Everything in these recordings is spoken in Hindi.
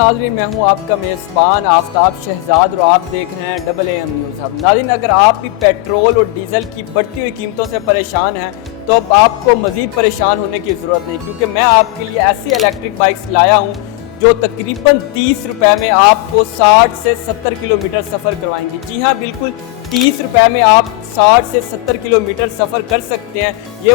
नाज़रीन, मैं हूं आपका मेज़बान आफ्ताब शहजाद और आप देख रहे हैं AAM न्यूज़ हब। नाज़रीन, अगर आप भी पेट्रोल और डीज़ल की बढ़ती हुई कीमतों से परेशान हैं तो अब आपको मज़ीद परेशान होने की ज़रूरत नहीं, क्योंकि मैं आपके लिए ऐसी इलेक्ट्रिक बाइक्स लाया हूं जो तकरीबन 30 रुपये में आपको 60 से 70 किलोमीटर सफ़र करवाएंगी। जी हाँ, बिल्कुल 30 रुपये में आप 60 से 70 किलोमीटर सफ़र कर सकते हैं। ये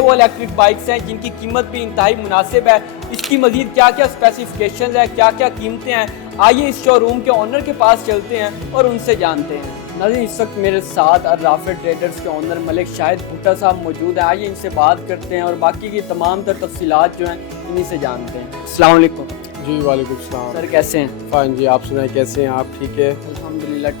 वो इलेक्ट्रिक बाइक्स हैं जिनकी कीमत भी इंतहाई मुनासिब है। इसकी मज़ीद क्या क्या स्पेसिफिकेशन है, क्या क्या कीमतें हैं, आइए इस शोरूम के ओनर के पास चलते हैं और उनसे जानते हैं। नाज़रीन, इस वक्त मेरे साथ राफेल ट्रेडर्स के ओनर मलिक शाहिद भुट्टा साहब मौजूद हैं। आइए इनसे बात करते हैं और बाकी की तमाम तर तफसीलात जो हैं इन्हीं से जानते हैं। अस्सलाम वालेकुम। जी वालेकुम सलाम। सर कैसे हैं? फ़ाइन जी, आप सुनाए कैसे हैं? आप ठीक है? अल्हम्दुलिल्लाह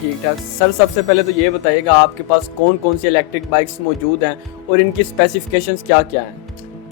ठीक ठाक। सर सबसे पहले तो ये बताइएगा आपके पास कौन कौन सी इलेक्ट्रिक बाइक्स मौजूद हैं और इनकी स्पेसिफिकेशंस क्या क्या हैं?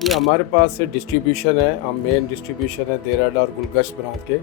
ये हमारे पास डिस्ट्रीब्यूशन है, हम मेन डिस्ट्रीब्यूशन है देराडा और गुलगश्त ब्रांच के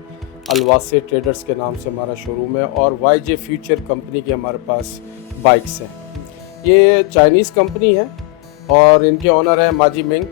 अलवासे ट्रेडर्स के नाम से हमारा शोरूम है और YJ फ्यूचर कंपनी की हमारे पास बाइक्स हैं। ये चाइनीज़ कंपनी है और इनके ओनर हैं माजी मिंग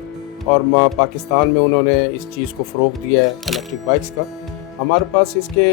और पाकिस्तान में उन्होंने इस चीज़ को फ़रोग़ दिया है इलेक्ट्रिक बाइक्स का। हमारे पास इसके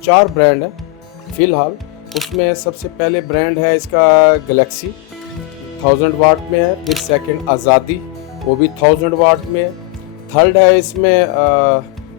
4 ब्रांड हैं फ़िलहाल। उसमें सबसे पहले ब्रांड है इसका गैलेक्सी, 1000 वाट में है। फिर सेकंड आज़ादी, वो भी 1000 वाट में है। थर्ड है इसमें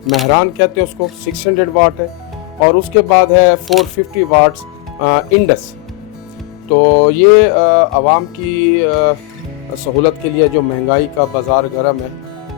मेहरान कहते हैं उसको, 600 वाट है। और उसके बाद है 450 वाट्स इंडस। तो ये आवाम की सहूलत के लिए, जो महंगाई का बाज़ार गर्म है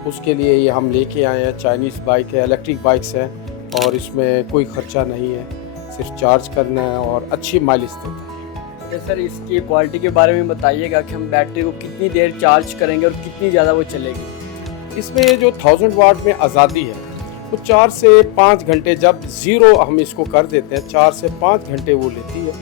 उसके लिए ये हम लेके आए हैं। चाइनीज़ बाइक है, इलेक्ट्रिक बाइक्स हैं और इसमें कोई ख़र्चा नहीं है, सिर्फ चार्ज करना है और अच्छी माइलेज देता है। सर इसकी क्वालिटी के बारे में बताइएगा कि हम बैटरी को कितनी देर चार्ज करेंगे और कितनी ज़्यादा वो चलेगी? इसमें ये जो 1000 वाट में आज़ादी है वो 4 से 5 घंटे, जब ज़ीरो हम इसको कर देते हैं 4 से 5 घंटे वो लेती है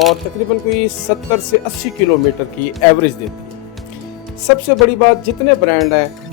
और तकरीबन कोई 70 से 80 किलोमीटर की एवरेज देती है। सबसे बड़ी बात, जितने ब्रांड हैं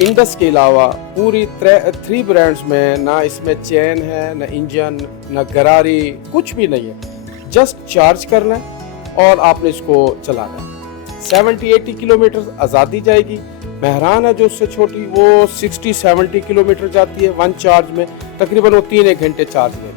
इंडस के अलावा पूरी 3 ब्रांड्स में ना इसमें चैन है, ना इंजन, ना गरारी, कुछ भी नहीं है। जस्ट चार्ज करना है और आपने इसको चलाना है। 70-80 किलोमीटर आज़ादी जाएगी। मेहरान है जो उससे छोटी, वो 60-70 किलोमीटर जाती है वन चार्ज में। तकरीबन वो 3-1 घंटे चार्ज लेगी।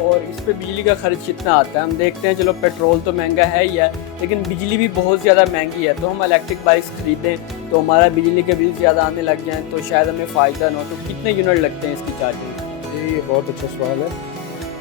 और इस पे बिजली का खर्च कितना आता है? हम देखते हैं चलो पेट्रोल तो महंगा है ही है, लेकिन बिजली भी बहुत ज़्यादा महंगी है। तो हम इलेक्ट्रिक बाइक्स ख़रीदें तो हमारा बिजली के बिल ज़्यादा आने लग जाएँ तो शायद हमें फ़ायदा ना हो। तो कितने यूनिट लगते हैं इसकी चार्जिंग? ये बहुत अच्छा सवाल है।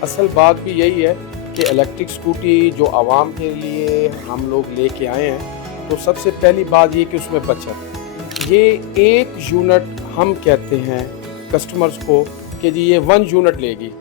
असल बात भी यही है कि इलेक्ट्रिक स्कूटी जो आवाम के लिए हम लोग लेके आए हैं, तो सबसे पहली बात ये कि उसमें बचत। ये 1 यूनिट हम कहते हैं कस्टमर्स को कि जी ये 1 यूनिट लेगी।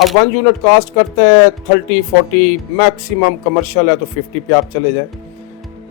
अब 1 यूनिट कास्ट करता है 30-40, मैक्सिमम कमर्शियल है तो 50 पे आप चले जाएं।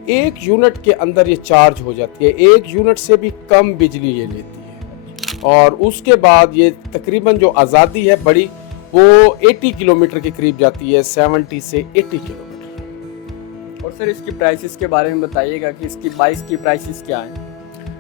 1 यूनिट के अंदर ये चार्ज हो जाती है। 1 यूनिट से भी कम बिजली ये लेती है। और उसके बाद ये तकरीबन जो आज़ादी है बड़ी, वो 80 किलोमीटर के करीब जाती है, 70 से 80 किलोमीटर। और सर इसकी प्राइसेस के बारे में बताइएगा कि इसकी बाइक्स की प्राइसेस क्या हैं?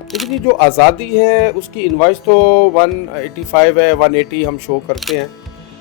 देखिए, जो आज़ादी है उसकी इनवाइस तो 185 है, 180 हम शो करते हैं।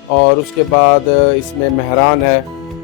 और उसके बाद इसमें मेहरान है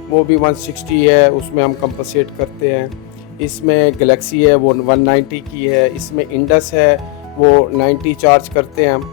वो भी 160 है, उसमें हम कंपनसेट करते हैं। इसमें गैलेक्सी है वो 190 की है। इसमें इंडस है वो 90 चार्ज करते हैं हम।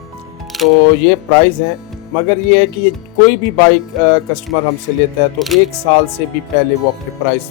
तो ये प्राइस हैं, मगर ये है कि ये कोई भी बाइक कस्टमर हमसे लेता है तो 1 साल से भी पहले वो अपने प्राइस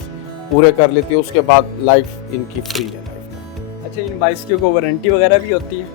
पूरे कर लेती है। उसके बाद लाइफ इनकी फ्री है। अच्छा, इन बाइक्स की कोई वारंटी वगैरह भी होती है?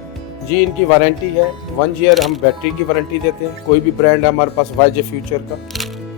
जी, इनकी वारंटी है 1 ईयर। हम बैटरी की वारंटी देते हैं। कोई भी ब्रांड है हमारे पास YJ फ्यूचर का,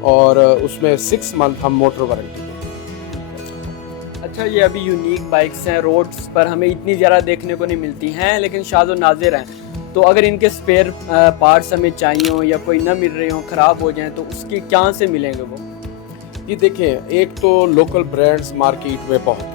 और उसमें 6 मंथ हम मोटर वारंटी देते हैं। अच्छा, ये अभी यूनिक बाइक्स हैं, रोड्स पर हमें इतनी ज़्यादा देखने को नहीं मिलती हैं, लेकिन शाज़ और नाज़िर हैं। तो अगर इनके स्पेयर पार्ट्स हमें चाहिए हो या कोई ना मिल रहे हो, ख़राब हो जाएँ, तो उसकी क्या से मिलेंगे वो? ये देखें, एक तो लोकल ब्रांड्स मार्केट में बहुत हैं,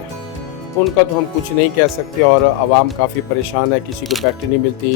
उनका तो हम कुछ नहीं कह सकते और आवाम काफ़ी परेशान है। किसी को बैटरी नहीं मिलती,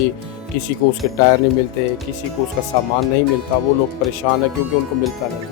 किसी को उसके टायर नहीं मिलते, किसी को उसका सामान नहीं मिलता। वो लोग परेशान है क्योंकि उनको मिलता नहीं।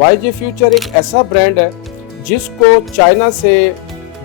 YJ फ्यूचर एक ऐसा ब्रांड है जिसको चाइना से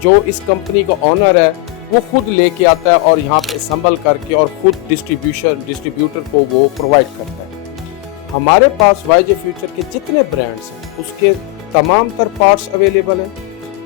जो इस कंपनी का ओनर है वो खुद लेके आता है और यहाँ पे असम्बल करके और ख़ुद डिस्ट्रीब्यूटर को वो प्रोवाइड करता है। हमारे पास YJ फ्यूचर के जितने ब्रांड्स हैं उसके तमाम तर पार्ट्स अवेलेबल हैं,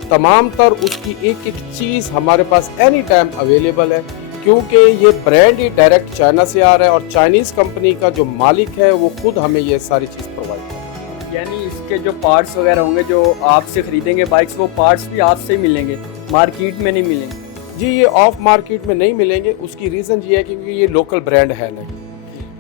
तमाम तर उसकी एक एक चीज़ हमारे पास एनी टाइम अवेलेबल है। क्योंकि ये ब्रांड ही डायरेक्ट चाइना से आ रहा है और चाइनीज़ कंपनी का जो मालिक है वो खुद हमें ये सारी चीज़ प्रोवाइड कर रहा है। यानी इसके जो पार्ट्स वगैरह होंगे जो आपसे खरीदेंगे बाइक्स, वो पार्ट्स भी आपसे ही मिलेंगे, मार्केट में नहीं मिलेंगे? जी, ये ऑफ मार्केट में नहीं मिलेंगे। उसकी रीज़न ये है क्योंकि ये लोकल ब्रांड है नहीं।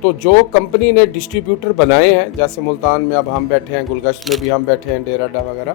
तो जो कंपनी ने डिस्ट्रीब्यूटर बनाए हैं, जैसे मुल्तान में अब हम बैठे हैं, गुलगश्त में भी हम बैठे हैं, डेराडा वगैरह,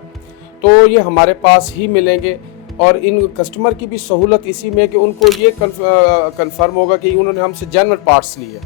तो ये हमारे पास ही मिलेंगे। और इन कस्टमर की भी सहूलत इसी में कि उनको ये कंफर्म होगा कि उन्होंने हमसे जेन्युइन पार्ट्स लिए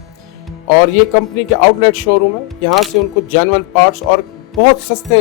और ये कंपनी के आउटलेट शोरूम है, यहाँ से उनको जेन्युइन पार्ट्स और बहुत सस्ते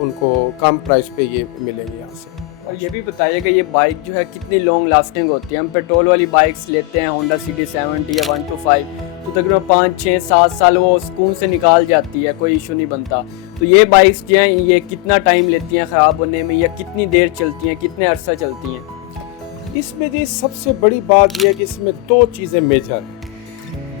उनको कम प्राइस पे ये मिलेंगे यहाँ से। और ये भी बताइएगा ये बाइक जो है कितनी लॉन्ग लास्टिंग होती है? हम पेट्रोल वाली बाइक्स लेते हैं, होंडा CD70 या 125, तो तकरीबन 5, 6, 7 साल वो सुकून से निकाल जाती है, कोई इशू नहीं बनता। तो ये बाइक्स जो हैं ये कितना टाइम लेती हैं ख़राब होने में, या कितनी देर चलती हैं, कितने अरसा चलती हैं? इसमें जी सबसे बड़ी बात यह है कि इसमें 2 चीज़ें मेजर हैं,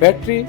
बैटरी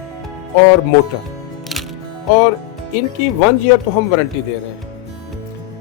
और मोटर। और इनकी 1 ईयर तो हम वारंटी दे रहे हैं,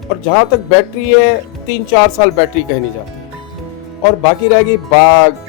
और जहाँ तक बैटरी है 3-4 साल बैटरी कहीं नहीं जाती। और बाकी रहेगी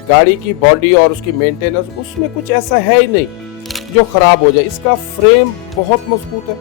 गाड़ी की बॉडी और उसकी मेंटेनेंस, उसमें कुछ ऐसा है ही नहीं जो ख़राब हो जाए। इसका फ्रेम बहुत मजबूत है,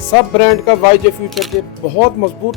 सब ब्रांड का YJ फ्यूचर के बहुत मजबूत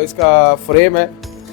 इसका फ्रेम है,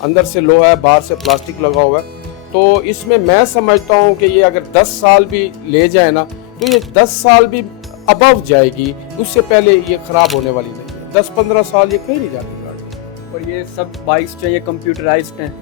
अंदर से लोहा है, बाहर से प्लास्टिक लगा हुआ है। तो इसमें मैं समझता हूँ कि ये अगर 10 साल भी ले जाए ना, तो ये 10 साल भी अबव जाएगी, उससे पहले ये ख़राब होने वाली नहीं है। 10-15 साल ये कहीं नहीं जाती गाड़ी। और ये सब बाइक्स जो ये कंप्यूटराइज्ड हैं?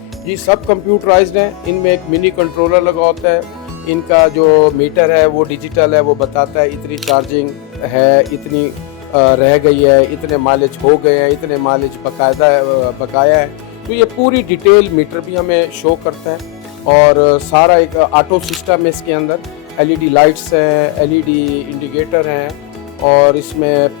जी, सब कंप्यूटराइज्ड हैं। इनमें एक मिनी कंट्रोलर लगा होता है, इनका जो मीटर है वो डिजिटल है, वो बताता है इतनी चार्जिंग है, इतनी रह गई है, इतने माइलेज हो गए हैं, इतने माइलेज बकाया है। तो ये पूरी डिटेल मीटर भी हमें शो करता है। और सारा एक ऑटो सिस्टम है इसके अंदर, LED लाइट्स हैं, LED इंडिकेटर हैं, और इसमें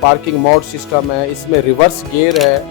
पार्किंग मोड सिस्टम है, इसमें रिवर्स गियर है,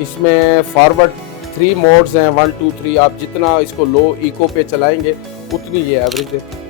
इसमें फॉरवर्ड 3 मोड्स हैं, 1, 2, 3। आप जितना इसको लो इको पे चलाएंगे उतनी ये एवरेज देती है।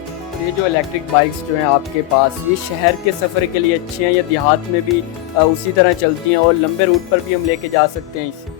ये जो इलेक्ट्रिक बाइक्स जो हैं आपके पास, ये शहर के सफ़र के लिए अच्छी हैं या देहात में भी उसी तरह चलती हैं, और लंबे रूट पर भी हम लेके जा सकते हैं इसे?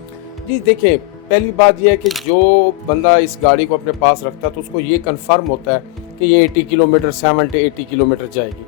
जी देखिए, पहली बात यह है कि जो बंदा इस गाड़ी को अपने पास रखता है तो उसको ये कंफर्म होता है कि ये 80 किलोमीटर, 70-80 किलोमीटर जाएगी।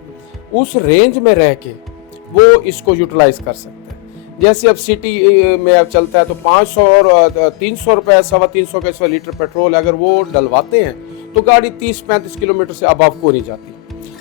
उस रेंज में रह के वो इसको यूटिलाइज कर सकता है। जैसे अब सिटी में अब चलता है तो 500 और 300 रुपये, 350 का इसका लीटर पेट्रोल अगर वो डलवाते हैं तो गाड़ी 30-35 किलोमीटर से अबव को नहीं जाती।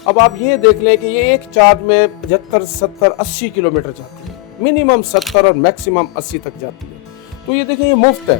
अब आप ये देख लें कि ये एक चार्ज में 75, 70, 80 किलोमीटर जाती है, मिनिमम 70 और मैक्सिमम 80 तक जाती है। तो ये देखें, ये मुफ्त है,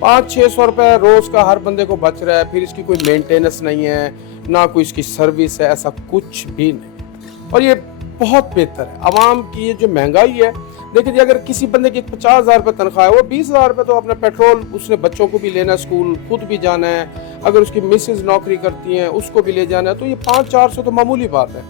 500-600 रुपये रोज़ का हर बंदे को बच रहा है। फिर इसकी कोई मेंटेनेंस नहीं है, ना कोई इसकी सर्विस है, ऐसा कुछ भी नहीं। और ये बहुत बेहतर है। आवाम की ये जो महंगाई है, देखिए अगर किसी बंदे की 50,000 रुपये तनख्वाह है, वो 20,000 रुपये तो अपना पेट्रोल, उसने बच्चों को भी लेना है स्कूल, खुद भी जाना है, अगर उसकी मिसेज नौकरी करती हैं उसको भी ले जाना है, तो ये 500-400 तो मामूली बात है।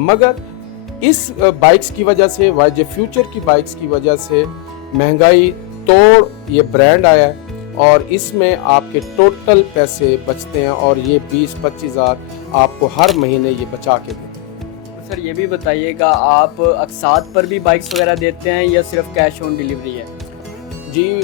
मगर इस बाइक्स की वजह से, YJ फ्यूचर की बाइक्स की वजह से महंगाई तोड़ ये ब्रांड आया है, और इसमें आपके टोटल पैसे बचते हैं, और ये 20-25 हज़ार आपको हर महीने ये बचा के देते हैं। सर ये भी बताइएगा, आप अकसात पर भी बाइक्स वगैरह देते हैं या सिर्फ कैश ऑन डिलीवरी है? जी,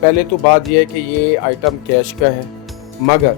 पहले तो बात यह है कि ये आइटम कैश का है, मगर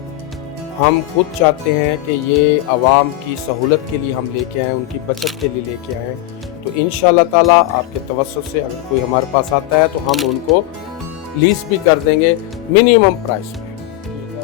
हम खुद चाहते हैं कि ये आवाम की सहूलत के लिए हम लेके आएँ, उनकी बचत के लिए लेके आएँ। तो इंशाल्लाह ताला आपके तवस्सुत से अगर कोई हमारे पास आता है तो हम उनको लीज भी कर देंगे मिनिमम प्राइस में।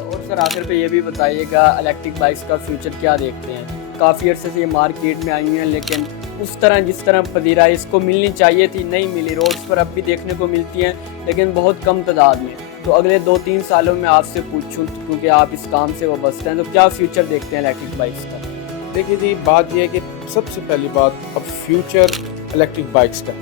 और सर आखिर पे ये भी बताइएगा, इलेक्ट्रिक बाइक्स का फ्यूचर क्या देखते हैं? काफ़ी अर्से से ये मार्केट में आई हुई हैं, लेकिन उस तरह जिस तरह पजीरा इसको मिलनी चाहिए थी नहीं मिली। रोड्स पर अब भी देखने को मिलती हैं, लेकिन बहुत कम तादाद में। तो अगले 2-3 सालों में आपसे पूछूं, क्योंकि आप इस काम से वाबस्ता हैं, तो क्या फ्यूचर देखते हैं इलेक्ट्रिक बाइक्स का? देखिए जी, बात यह है कि सबसे पहली बात, अब फ्यूचर इलेक्ट्रिक बाइक्स का।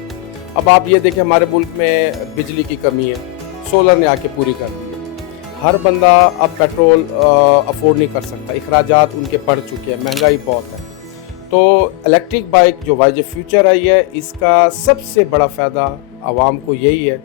अब आप ये देखें, हमारे मुल्क में बिजली की कमी है, सोलर ने आके पूरी कर दी है। हर बंदा अब पेट्रोल अफोर्ड नहीं कर सकता, इखराजात उनके बढ़ चुके हैं, महंगाई बहुत है। तो इलेक्ट्रिक बाइक जो YJ फ्यूचर आई है, इसका सबसे बड़ा फ़ायदा आवाम को यही है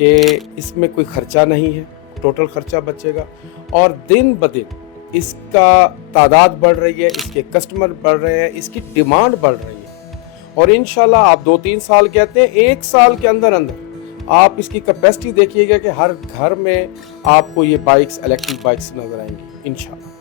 कि इसमें कोई ख़र्चा नहीं है, टोटल ख़र्चा बचेगा, और दिन ब दिन इसका तादाद बढ़ रही है, इसके कस्टमर बढ़ रहे हैं, इसकी डिमांड बढ़ रही है। और इंशाल्लाह आप 2-3 साल कहते हैं, 1 साल के अंदर अंदर आप इसकी कैपेसिटी देखिएगा कि हर घर में आपको ये बाइक्स, इलेक्ट्रिक बाइक्स नज़र आएंगी इंशाल्लाह।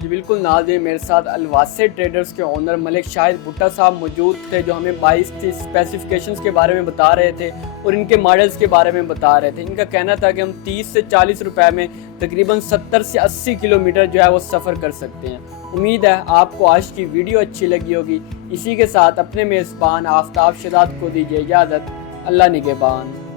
जी बिल्कुल नाज़रीन, मेरे साथ अलवासे ट्रेडर्स के ओनर मलिक शाहिद भुट्टा साहब मौजूद थे, जो हमें बाइक्स की स्पेसिफिकेशंस के बारे में बता रहे थे और इनके मॉडल्स के बारे में बता रहे थे। इनका कहना था कि हम 30 से 40 रुपए में तकरीबन 70 से 80 किलोमीटर जो है वो सफ़र कर सकते हैं। उम्मीद है आपको आज की वीडियो अच्छी लगी होगी। इसी के साथ अपने मेज़बान आफ्ताब शहजाद को दीजिए इजाज़त। अल्लाह निगहबान।